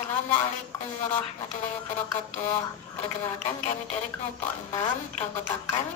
Assalamualaikum warahmatullahi wabarakatuh. Perkenalkan, kami dari kelompok 6 beranggotakan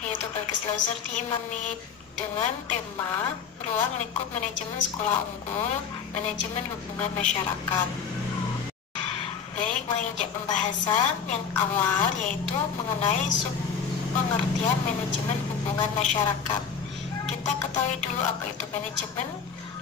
yaitu Bagas Lauzer diimami dengan tema Ruang Lingkup Manajemen Sekolah Unggul, Manajemen Hubungan Masyarakat. Baik, menginjak pembahasan yang awal yaitu mengenai pengertian manajemen hubungan masyarakat. Kita ketahui dulu apa itu manajemen.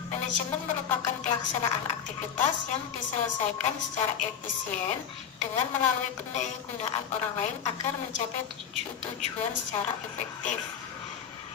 Manajemen merupakan pelaksanaan aktivitas yang diselesaikan secara efisien dengan melalui pendaya gunaan orang lain agar mencapai tujuan secara efektif.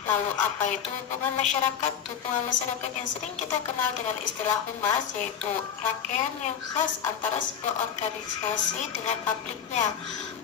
Lalu apa itu hubungan masyarakat? Hubungan masyarakat yang sering kita kenal dengan istilah humas, yaitu rangkaian yang khas antara sebuah organisasi dengan publiknya,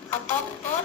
ataupun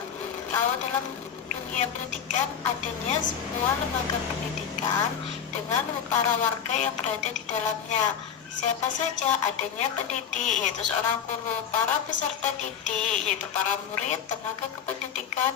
kalau dalam dunia pendidikan adanya sebuah lembaga pendidikan dengan para warga yang berada di dalamnya. Siapa saja? Adanya pendidik, yaitu seorang guru, para peserta didik, yaitu para murid, tenaga kependidikan,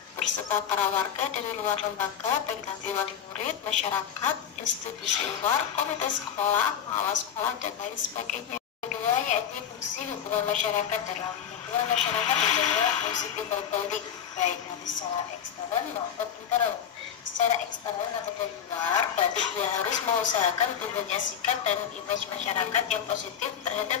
berserta para warga dari luar lembaga, baik nanti wali murid, masyarakat, institusi luar, komite sekolah, pengawas sekolah, dan lain sebagainya. Kedua, yaitu fungsi hubungan masyarakat. Dalam hubungan masyarakat adalah fungsi timbal balik, baik dari secara eksternal maupun internal. Secara eksternal atau dari luar, berarti dia harus mengusahakan tumbuhnya sikap dan image masyarakat yang positif terhadap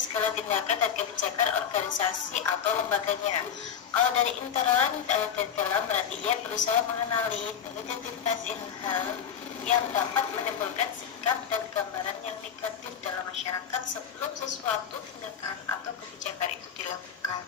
segala tindakan dan kebijakan organisasi atau lembaganya. Kalau dari internal dari dalam, berarti ia berusaha mengenali identitas internal yang dapat menimbulkan sikap dan gambaran yang negatif dalam masyarakat sebelum sesuatu tindakan atau kebijakan itu dilakukan.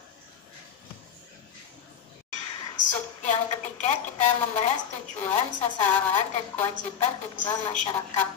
Yang ketiga, kita membahas tujuan, sasaran, dan kewajiban hubungan masyarakat.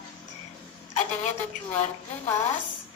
Adanya tujuan humas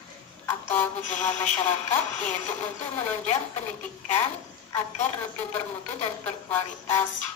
atau hubungan masyarakat yaitu untuk menunjang pendidikan agar lebih bermutu dan berkualitas,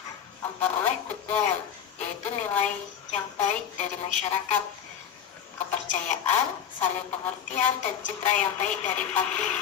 memperoleh goodwill, yaitu nilai yang baik dari masyarakat, kepercayaan, saling pengertian, dan citra yang baik dari publik.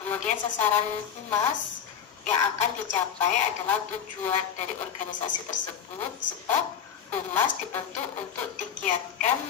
Kemudian sasaran humas yang akan dicapai adalah tujuan dari organisasi tersebut, sebab humas dibentuk untuk digiatkan.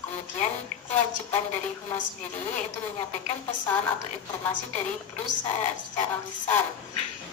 Kemudian kewajiban dari humas sendiri yaitu menyampaikan pesan atau informasi dari perusahaan secara lisan,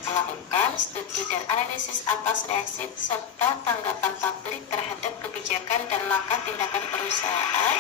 melakukan studi dan analisis atas reaksi serta tanggapan publik terhadap kebijakan dan langkah tindakan perusahaan,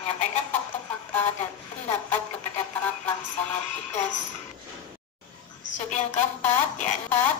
menyampaikan fakta-fakta dan pendapat kepada para pelaksana tugas. Yang keempat,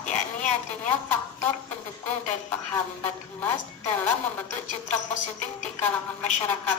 yakni adanya faktor pendukung dan penghambat humas dalam membentuk citra positif di kalangan masyarakat.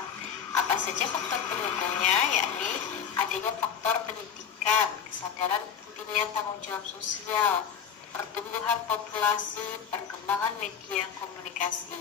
Apa saja faktor pendukungnya? Yakni adanya faktor pendidikan, kesadaran pentingnya tanggung jawab sosial, pertumbuhan populasi, perkembangan media komunikasi.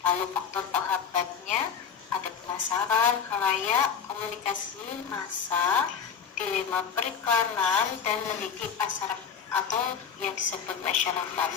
Lalu faktor penghambatnya ada pemasaran, khalayak, komunikasi massa, dilema periklanan, dan mendidik pasar atau yang disebut masyarakat.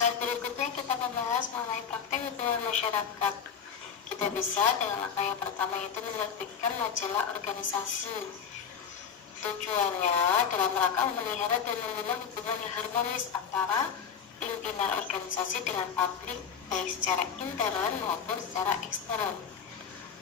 Dan berikutnya kita membahas mengenai praktek hubungan masyarakat. Kita bisa dengan langkah yang pertama yaitu menerbitkan majalah organisasi. Tujuannya dalam rangka memelihara dan membina hubungan yang harmonis antara pimpinan organisasi dengan publik, baik secara intern maupun secara eksternal.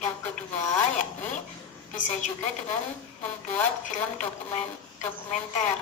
Yang kedua yakni bisa juga dengan membuat film dokumenter.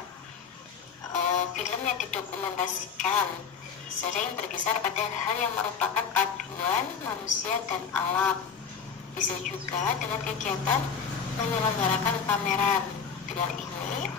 Film yang didokumentasikan sering berkisar pada hal yang merupakan paduan manusia dan alam. Bisa juga dengan kegiatan menyelenggarakan pameran. Dengan ini,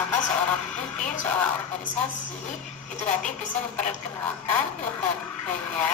maka seorang pemimpin, seorang organisasi itu nanti bisa memperkenalkan lembaganya,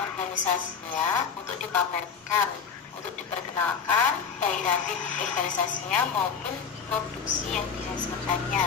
organisasinya untuk dipamerkan, untuk diperkenalkan baik nanti organisasinya maupun produksi yang dihasilkannya.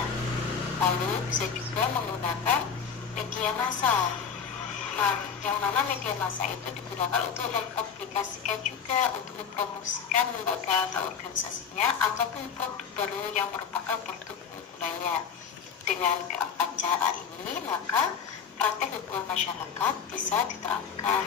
Lalu bisa juga menggunakan media massa. Yang mana media massa itu digunakan untuk mempublikasikan juga, untuk mempromosikan lembaga atau organisasinya ataupun produk baru yang merupakan produk unggulannya. Dengan keempat cara ini, maka praktek hubungan masyarakat bisa diterapkan.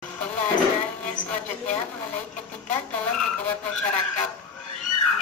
Pembahasannya selanjutnya mengenai etika dalam hubungan masyarakat.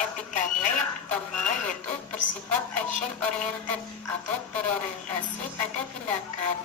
Etikanya yang pertama yaitu bersifat action oriented atau berorientasi pada tindakan.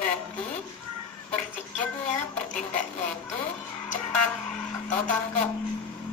Berarti berpikirnya, bertindaknya itu cepat atau tanggap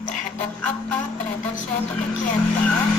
terhadap terhadap apa terhadap suatu kegiatan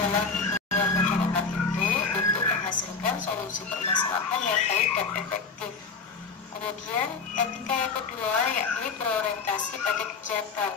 dalam lingkungan masyarakat itu untuk menghasilkan solusi permasalahan yang baik dan efektif. Kemudian etika yang kedua yakni berorientasi pada kegiatan,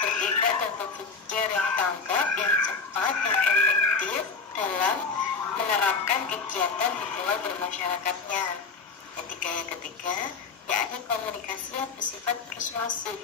bertindak dan berpikir yang tanggap, yang cepat, yang efektif dalam menerapkan kegiatan hubungan bermasyarakatnya. Etika yang ketiga yakni komunikasi yang bersifat persuasif,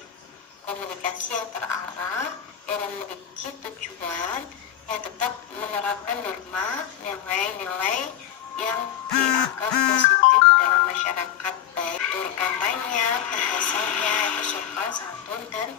komunikasi yang terarah, yang memiliki tujuan, yang tetap menerapkan norma, nilai-nilai yang dianggap positif dalam masyarakat, baik tutur katanya, bahasanya itu sopan, santun, dan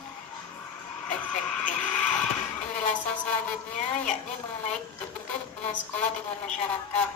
efektif. Penjelasan selanjutnya yakni mengenai bentuk hubungan sekolah dengan masyarakat.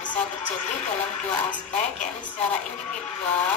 Bisa terjadi dalam dua aspek, yakni secara individual.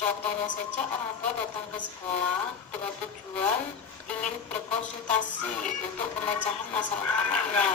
Contohnya saja, orang tua datang ke sekolah dengan tujuan ingin berkonsultasi untuk pemecahan masalah anaknya,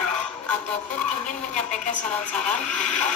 ataupun ingin menyampaikan saran-saran atau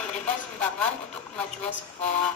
memberikan sumbangan untuk kemajuan sekolah.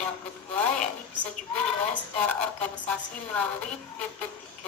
Yang kedua, yakni bisa juga dengan secara organisasi melalui BP3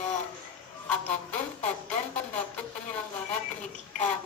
ataupun badan pembantu penyelenggara pendidikan.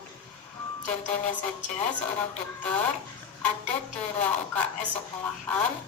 Contohnya saja, seorang dokter ada di ruang UKS sekolahan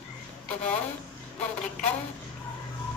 dengan memberikan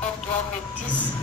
bantuan medis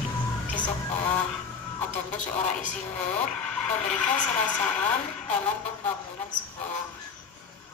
di sekolah, ataupun seorang insinyur memberikan saran-saran dalam pembangunan sekolah.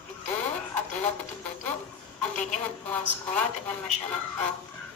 Itu adalah bentuk-bentuk adanya hubungan sekolah dengan masyarakat.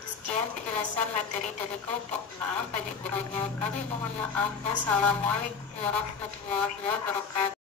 Sekian penjelasan materi dari kelompok 6. Banyak kurangnya kami mohon maaf. Wassalamualaikum warahmatullahi wabarakatuh.